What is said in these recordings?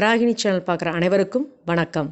Varahini channel பார்க்குற அனைவருக்கும் வணக்கம்.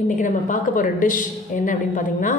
இன்றைக்கி நம்ம பார்க்க போகிற டிஷ் என்ன அப்படின்னு பார்த்தீங்கன்னா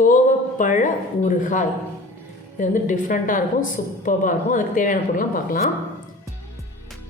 கோவப்பழ ஊறுகாய். இது வந்து டிஃப்ரெண்ட்டாக இருக்கும், சூப்பராக இருக்கும். அதுக்கு தேவையான பொருள்லாம் பார்க்கலாம்.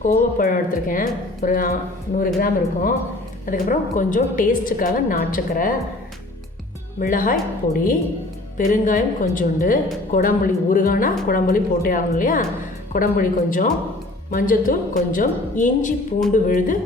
கோவப்பழம் எடுத்திருக்கேன், ஒரு 100 கிராம் இருக்கும். அதுக்கப்புறம் கொஞ்சம் டேஸ்ட்டுக்காக நாட்டுச்சக்கரை, மிளகாய் பொடி, பெருங்காயம் கொஞ்சோண்டு, குடம்புளி ஊறுகானா குடம்புளி போட்டே ஆகும் இல்லையா, குடம்புளி கொஞ்சம், மஞ்சத்தூள் கொஞ்சம், இஞ்சி பூண்டு விழுது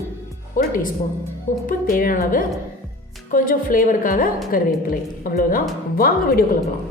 1 டீஸ்பூன், உப்பு தேவையான அளவு, கொஞ்சம் ஃப்ளேவருக்காக கருவேப்பிலை. அவ்வளோதான். வாங்க வீடியோக்குள்ள போகலாம்.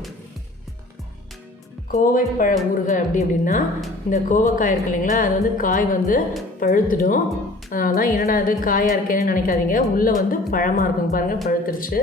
கோவைப்பழ ஊறுகாய் அப்படின்னா இந்த கோவக்காய் இருக்கு இல்லைங்களா, அது வந்து காய் வந்து பழுத்துடும். அதனால தான் என்னடா அது காயாக இருக்கேன்னு நினைக்காதீங்க, உள்ளே வந்து பழமாக இருக்குங்க. பாருங்கள், பழுத்துருச்சு.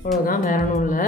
அவ்வளோதான், வேற ஒன்றும் இல்லை.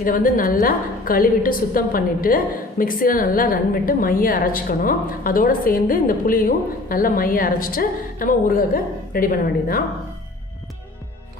இதை வந்து நல்லா கழுவிட்டு சுத்தம் பண்ணிவிட்டு மிக்சியில் நல்லா ரன் விட்டு மையை அரைச்சிக்கணும். அதோடு சேர்ந்து இந்த புளியும் நல்லா மையை அரைச்சிட்டு நம்ம ஊறுகாய்க்கு ரெடி பண்ண வேண்டியதுதான்.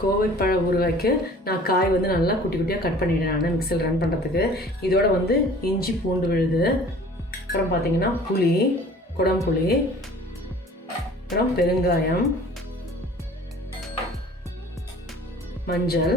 கோவைப்பழ ஊறுகாய்க்கு நான் காய் வந்து நல்லா குட்டி குட்டியாக கட் பண்ணிவிட்டேன் நான் மிக்சியில் ரன் பண்ணுறதுக்கு. இதோட வந்து இஞ்சி பூண்டு விழுது, அப்புறம் பார்த்திங்கன்னா புளி, குடம்புளி, அப்புறம் பெருங்காயம், மஞ்சள்,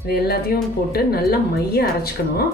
இது எல்லாத்தையும் போட்டு நல்லா மையை அரைச்சிக்கணும்.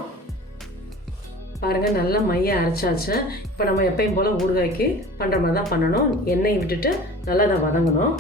பாருங்கள், நல்லா மையை அரைச்சாச்சு. இப்போ நம்ம எப்பயும் போல் ஊறுகாய்க்கு பண்ணுற மாதிரி தான் பண்ணணும். எண்ணெய் விட்டுட்டு நல்லா அதை வதங்கணும்.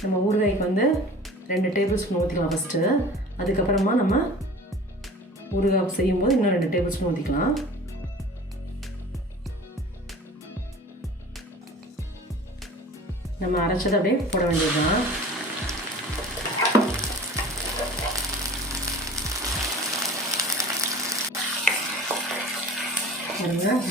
நம்ம ஊறுகாய்க்கு வந்து 2 டேபிள் ஸ்பூன் ஊற்றிக்கலாம் ஃபஸ்ட்டு. அதுக்கப்புறமா நம்ம ஊறுகாய் செய்யும்போது இன்னும் 2 டேபிள் ஸ்பூன் ஊற்றிக்கலாம். நம்ம அரைச்சதை அப்படியே போட வேண்டியதுதான்.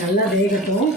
நல்லா வேகட்டும்.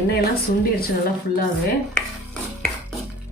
எண்ணெயெல்லாம் சுண்டிடுச்சு நல்லா ஃபுல்லாகவே.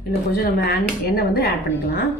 இன்னும் கொஞ்சம் நம்ம எண்ணெய் வந்து ஆட் பண்ணிக்கலாம்.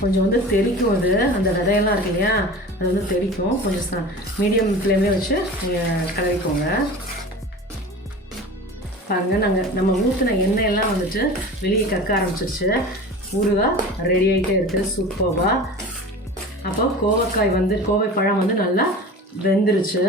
கொஞ்சம் வந்து தெளிக்கும், அது அந்த விதையெல்லாம் இருக்கு இல்லையா, அது வந்து தெளிக்கும். கொஞ்சம் மீடியம் ஃப்ளேம்லேயே வச்சு நீங்கள் கலரிக்கோங்க. பாருங்கள், நம்ம ஊற்றின எண்ணெயெல்லாம் வந்துட்டு வெளியே கக்க ஆரம்பிச்சிருச்சு. ஊறுகாய் ரெடி ஆகிட்டே இருக்குது சூப்பராக. அப்போ கோவைப்பழம் வந்து நல்லா வெந்துருச்சு.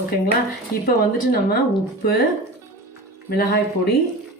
ஓகேங்களா. இப்போ வந்துட்டு நம்ம உப்பு, மிளகாய் பொடி,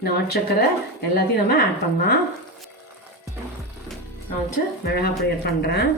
நாட்டுச்சக்கரை எல்லாத்தையும் நம்ம ஆட் பண்ணலாம். நான் வந்துட்டு மிளகாய் பொடி ஆட் பண்ணுறேன்.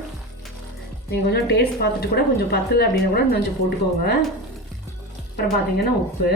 நீங்கள் கொஞ்சம் டேஸ்ட் பார்த்துட்டு கூட கொஞ்சம் பத்தலை அப்படின்னா கூட கொஞ்சம் போட்டுக்கோங்க. அப்புறம் பார்த்தீங்கன்னா உப்பு,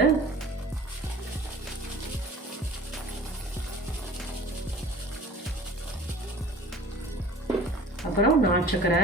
அப்புறம் நாட்டுச்சக்கரை,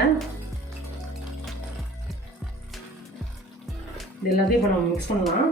இது எல்லாத்தையும் இப்போ நம்ம மிக்ஸ் பண்ணலாம்.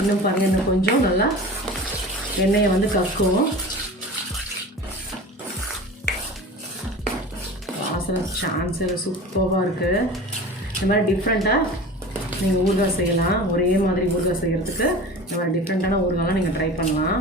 இன்னும் பாருங்கள், இன்னும் கொஞ்சம் நல்லா எண்ணெயை வந்து கக்கும். வாசனை சான்ஸ் சூப்பராக இருக்குது. இந்த மாதிரி டிஃப்ரெண்ட்டாக நீங்கள் ஊறுகாய் செய்யலாம். ஒரே மாதிரி ஊறுகாய் செய்கிறதுக்கு இந்த மாதிரி டிஃப்ரெண்ட்டான ஊறுகாய்லாம் நீங்கள் ட்ரை பண்ணலாம்.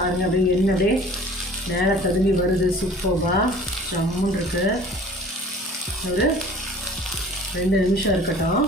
பாருங்கள், அப்படி என்னவே மேலே ததும்பி வருது. சூப்பராக ஜம்முன்னு இருக்குது. ஒரு 2 நிமிஷம் இருக்கட்டும்.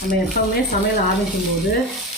நம்ம எப்போவுமே சமையல் ஆரம்பிக்கும்போது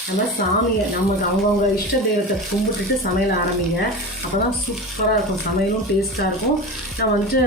நம்ம சாமியை அவங்கவுங்க இஷ்ட தெய்வத்தை கும்பிட்டுட்டு சமையல் ஆரம்பிங்க. அப்போ தான் சூப்பராக இருக்கும், சமையலும் டேஸ்ட்டாக இருக்கும். நான் வந்துட்டு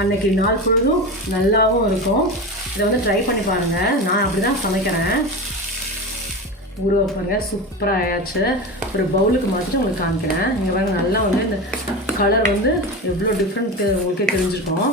அன்னைக்கு நாள் பொழுதும் நல்லாவும் இருக்கும். இதை வந்து ட்ரை பண்ணி பாருங்கள். நான் அப்படி தான் சமைக்கிறேன். ஊற வைப்பாங்க. சூப்பராக ஆயாச்சு. ஒரு பவுலுக்கு மாற்றிட்டு உங்களுக்கு காமிக்கிறேன். இங்கே பாருங்கள், நல்லா வந்து இந்த கலர் வந்து எவ்வளோ டிஃப்ரெண்ட் உங்களுக்கே தெரிஞ்சிருக்கும்.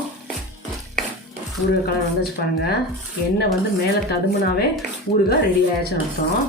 ஊறுகாய் கலர் வந்துச்சு பாருங்கள். எண்ணெய் வந்து மேலே ததும்புனாவே ஊறுகாய் ரெடி ஆயாச்சுன்னு அர்த்தம்.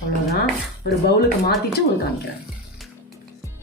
அவ்வளோதான். ஒரு பவுலுக்கு மாற்றிட்டு உங்களுக்கு காமிக்கிறேன்.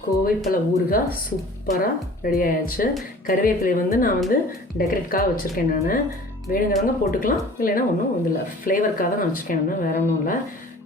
கோவைப்பழ ஊறுகாய் சூப்பராக ரெடி ஆயாச்சு. கருவேப்பிலை வந்து நான் வந்து டெக்கரேட்காக வச்சுருக்கேன். நான் வேணுங்கிறவங்க போட்டுக்கலாம், இல்லைன்னா ஒன்றும் இதில் ஃப்ளேவருக்காக தான் நான் வச்சுருக்கேன். நான் வேறு ஒன்றும் இல்லை.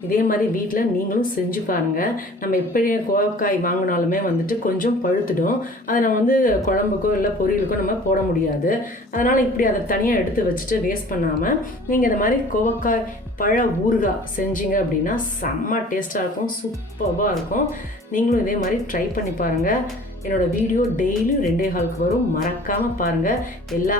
இதே மாதிரி வீட்டில் நீங்களும் செஞ்சு பாருங்கள். நம்ம எப்படி கோவக்காய் வாங்கினாலுமே வந்துட்டு கொஞ்சம் பழுத்துடும். அதை நம்ம வந்து குழம்புக்கோ இல்லை பொரியலுக்கோ நம்ம போட முடியாது. அதனால் இப்படி அதை தனியாக எடுத்து வச்சுட்டு வேஸ்ட் பண்ணாமல் நீங்கள் இந்த மாதிரி கோவக்காய் பழ ஊறுகாய் செஞ்சீங்க அப்படின்னா செம்ம டேஸ்ட்டாக இருக்கும், சூப்பராக இருக்கும். நீங்களும் இதே மாதிரி ட்ரை பண்ணி பாருங்கள். என்னோடய வீடியோ டெய்லியும் 2:15க்கு வரும், மறக்காமல் பாருங்கள். எல்லா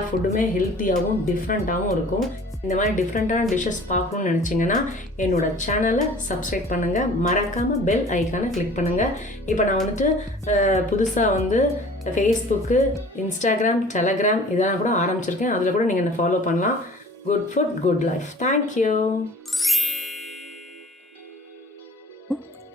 ஃபுட்டுமே ஹெல்த்தியாகவும் டிஃப்ரெண்ட்டாகவும் இருக்கும். இந்த மாதிரி டிஃப்ரெண்ட்டான டிஷ்ஷஸ் பார்க்கணுன்னு நினச்சிங்கன்னா என்னோடய சேனலை சப்ஸ்கிரைப் பண்ணுங்கள், மறக்காமல் பெல் ஐக்கானை கிளிக் பண்ணுங்கள். இப்போ நான் வந்துட்டு புதுசாக ஃபேஸ்புக்கு, இன்ஸ்டாகிராம், டெலகிராம் இதெல்லாம் கூட ஆரம்பிச்சிருக்கேன். அதில் கூட நீங்கள் என்னை ஃபாலோ பண்ணலாம். Good food good life. Thank you.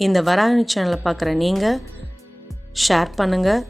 இந்த வராணி சேனலை பார்க்குற நீங்கள் ஷேர் பண்ணுங்கள்,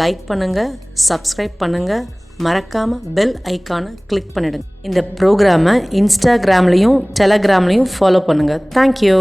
லைக் பண்ணுங்கள், சப்ஸ்கிரைப் பண்ணுங்கள், மறக்காமல் பெல் ஐக்கானை கிளிக் பண்ணிடுங்க. இந்த ப்ரோக்ராமை இன்ஸ்டாகிராம்லேயும் டெலகிராம்லேயும் ஃபாலோ பண்ணுங்கள். தேங்க்யூ.